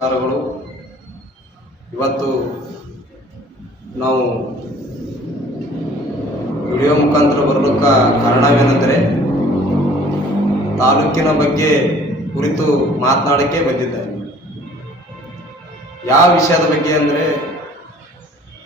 ಕಾರುಗಳು ಇವತ್ತು ನಾವು ವಿಡಿಯೋ ಮುಖಾಂತರ ಬರಲಿಕ್ಕೆ ಕಾರಣವೇನೆಂದರೆ ತಾಲೂಕಿನ ಬಗ್ಗೆ ಕುರಿತು ಮಾತನಾಡಕ್ಕೆ ಬಂದಿದ್ದಾರೆ. ಯಾವ ವಿಷಯದ ಬಗ್ಗೆ ಅಂದರೆ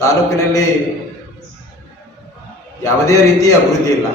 ತಾಲೂಕಿನಲ್ಲಿ ಯಾವುದೇ ರೀತಿಯ ಅಭಿವೃದ್ಧಿ ಇಲ್ಲ.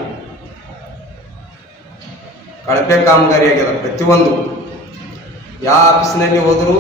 ಕಳಪೆ ಕಾಮಗಾರಿ ಆಗಿದೆ. ಪ್ರತಿಯೊಂದು ಯಾವ ಆಫೀಸಿನಲ್ಲಿ ಹೋದರೂ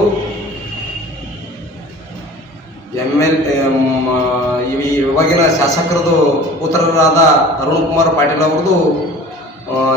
ಇವಾಗಿನ ಶಾಸಕರದು ಪುತ್ರರಾದ ಅರುಣ್ ಕುಮಾರ್ ಪಾಟೀಲ್ ಅವ್ರದ್ದು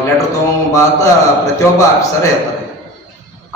ಲೆಟರ್ ತೊಗೊಂಬ ಅಂತ ಪ್ರತಿಯೊಬ್ಬ ಆಫೀಸರೇ ಹೇಳ್ತಾರೆ.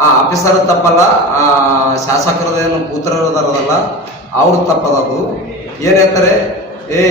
ಆ ಆಫೀಸರ್ ತಪ್ಪಲ್ಲ, ಆ ಶಾಸಕರದೇನು ಪುತ್ರರದಾರದಲ್ಲ ಅವ್ರ ತಪ್ಪದದು. ಏನು ಹೇಳ್ತಾರೆ,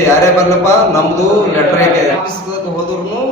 ಯಾರೇ ಬರ್ಲಪ್ಪ ನಮ್ಮದು ಲೆಟರ್ ಆಫೀಸ್ಗೆ ಹೋದ್ರೂ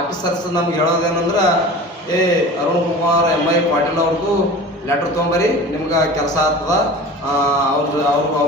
ಆಫೀಸರ್ಸ್ ನಮ್ಗೆ ಹೇಳೋದೇನಂದ್ರೆ ಅರುಣ್ ಕುಮಾರ್ MI ಪಾಟೀಲ್ ಅವ್ರದ್ದು ಲೆಟರ್ ತೊಗೊಂಬರಿ, ನಿಮ್ಗೆ ಕೆಲಸ ಆಗ್ತದ, ಅವ್ರ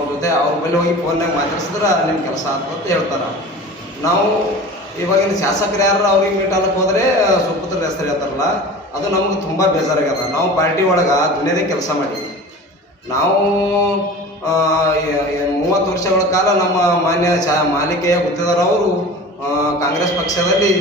ಜೊತೆ ಅವ್ರ ಬಳಿ ಹೋಗಿ ಫೋನ್ನಾಗ ಮಾತಾಡ್ಸಿದ್ರೆ ನಿಮ್ಮ ಕೆಲಸ ಆಗ್ತದೆ ಅಂತ ಹೇಳ್ತಾರೆ. ನಾವು ಇವಾಗಿನ ಶಾಸಕರು ಯಾರು ಅವ್ರಿಗೆ ಮೀಟ್ ಆಗಕ್ಕೆ ಹೋದರೆ ಸುಪುತ್ರ ಹೆಸರು ಹೇಳ್ತಾರಲ್ಲ, ಅದು ನಮ್ಗೆ ತುಂಬ ಬೇಜಾರಾಗ್ಯದ. ನಾವು ಪಾರ್ಟಿ ಒಳಗೆ ದುನಿಯಾದೇ ಕೆಲಸ ಮಾಡಿದ್ವಿ. ನಾವು 30 ವರ್ಷಗಳ ಕಾಲ ನಮ್ಮ ಮಾನ್ಯ ಮಾಲಿಕೆಯ ಗುತ್ತಿದಾರವರು ಕಾಂಗ್ರೆಸ್ ಪಕ್ಷದಲ್ಲಿ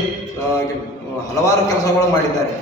ಹಲವಾರು ಕೆಲಸಗಳು ಮಾಡಿದ್ದಾರೆ.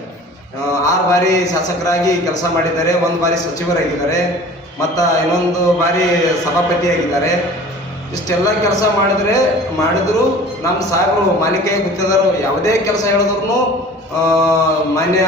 6 ಬಾರಿ ಶಾಸಕರಾಗಿ ಕೆಲಸ ಮಾಡಿದ್ದಾರೆ, 1 ಬಾರಿ ಸಚಿವರಾಗಿದ್ದಾರೆ, ಮತ್ತು ಇನ್ನೊಂದು ಬಾರಿ ಸಭಾಪತಿಯಾಗಿದ್ದಾರೆ. ಇಷ್ಟೆಲ್ಲ ಕೆಲಸ ಮಾಡಿದ್ರು ನಮ್ಮ ಸಾಹೇಬರು ಮಾಲಿಕೆಯ ಗುತ್ತಿದಾರರು ಯಾವುದೇ ಕೆಲಸ ಹೇಳಿದ್ರು ಮಾನ್ಯ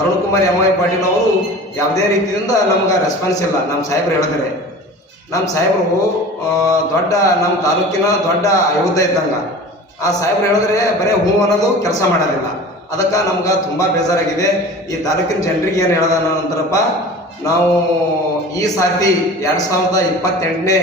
ಅರುಣ್ ಕುಮಾರ್ MI ಪಾಟೀಲ್ ಅವರು ಯಾವುದೇ ರೀತಿಯಿಂದ ನಮ್ಗೆ ರೆಸ್ಪಾನ್ಸ್ ಇಲ್ಲ. ನಮ್ಮ ಸಾಹೇಬರು ಹೇಳಿದ್ರೆ ನಮ್ಮ ಸಾಹೇಬರು ದೊಡ್ಡ ನಮ್ಮ ತಾಲೂಕಿನ ದೊಡ್ಡ ಆಯುಧ ಇದ್ದಂಗೆ. ಆ ಸಾಹೇಬ್ರು ಹೇಳಿದ್ರೆ ಬರೀ ಹೂ ಅನ್ನೋದು ಕೆಲಸ ಮಾಡೋದಿಲ್ಲ. ಅದಕ್ಕೆ ನಮ್ಗೆ ತುಂಬ ಬೇಜಾರಾಗಿದೆ. ಈ ತಾಲೂಕಿನ ಜನರಿಗೆ ಏನು ಹೇಳ್ದ ನಂತರಪ್ಪ, ನಾವು ಈ ಸಾರಿ 2028ನೇ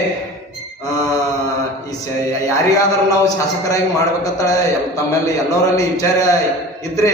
ಯಾರಿಗಾದರೂ ನಾವು ಶಾಸಕರಾಗಿ ಮಾಡ್ಬೇಕಂತ ತಮ್ಮಲ್ಲಿ ಎಲ್ಲರಲ್ಲಿ ವಿಚಾರ ಇದ್ದರೆ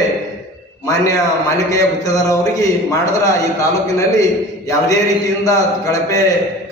ಮಾನ್ಯ ಮಾಲಿಕೆಯ ಗುತ್ತಿದಾರವರಿಗೆ ಮಾಡಿದ್ರೆ ಈ ತಾಲೂಕಿನಲ್ಲಿ ಯಾವುದೇ ರೀತಿಯಿಂದ ಕಳಪೆ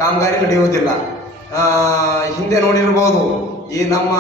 ಕಾಮಗಾರಿ ನಡೆಯುವುದಿಲ್ಲ. ಹಿಂದೆ ನೋಡಿರ್ಬೋದು, ಈ ನಮ್ಮ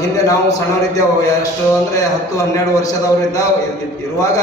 ಹಿಂದೆ ನಾವು ಸಣ್ಣವರಿದ್ದೇವೆ, ಎಷ್ಟು ಅಂದರೆ 10-12 ವರ್ಷದವರು ಇರುವಾಗ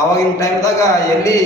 ಆವಾಗಿನ ಟೈಮ್ದಾಗ ಎಲ್ಲಿ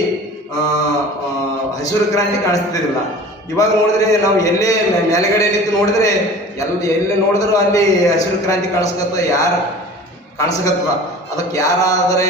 ಹಸಿರು ಕ್ರಾಂತಿ ಕಾಣಿಸ್ತಿದ್ದಿಲ್ಲ. ಇವಾಗ ನೋಡಿದ್ರೆ ನಾವು ಎಲ್ಲೇ ಮೇಲುಗಡೆ ನಿಂತು ನೋಡಿದ್ರೆ ಎಲ್ಲಿ ನೋಡಿದ್ರು ಅಲ್ಲಿ ಹಸಿರು ಕ್ರಾಂತಿ ಕಾಣಿಸ್ಕತ್ತದ. ಅದಕ್ಕೆ ಯಾರಾದರೆ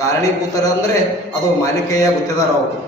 ಕಾರಣೀಭೂತರ ಅಂದರೆ ಅದು ಮಾಲಿಕೆಯ ಗುತ್ತಿದಾರ ಅವರು.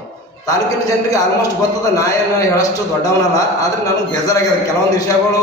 ತಾಲೂಕಿನ ಜನರಿಗೆ ಆಲ್ಮೋಸ್ಟ್ ಗೊತ್ತದ, ನಾ ಏನು ಹೇಳಷ್ಟು ದೊಡ್ಡವನಲ್ಲ, ಆದರೆ ನನಗೆ ಬೇಜಾರಾಗ್ಯದ ಕೆಲವೊಂದು ವಿಷಯಗಳು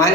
ಮಾನ್ಯ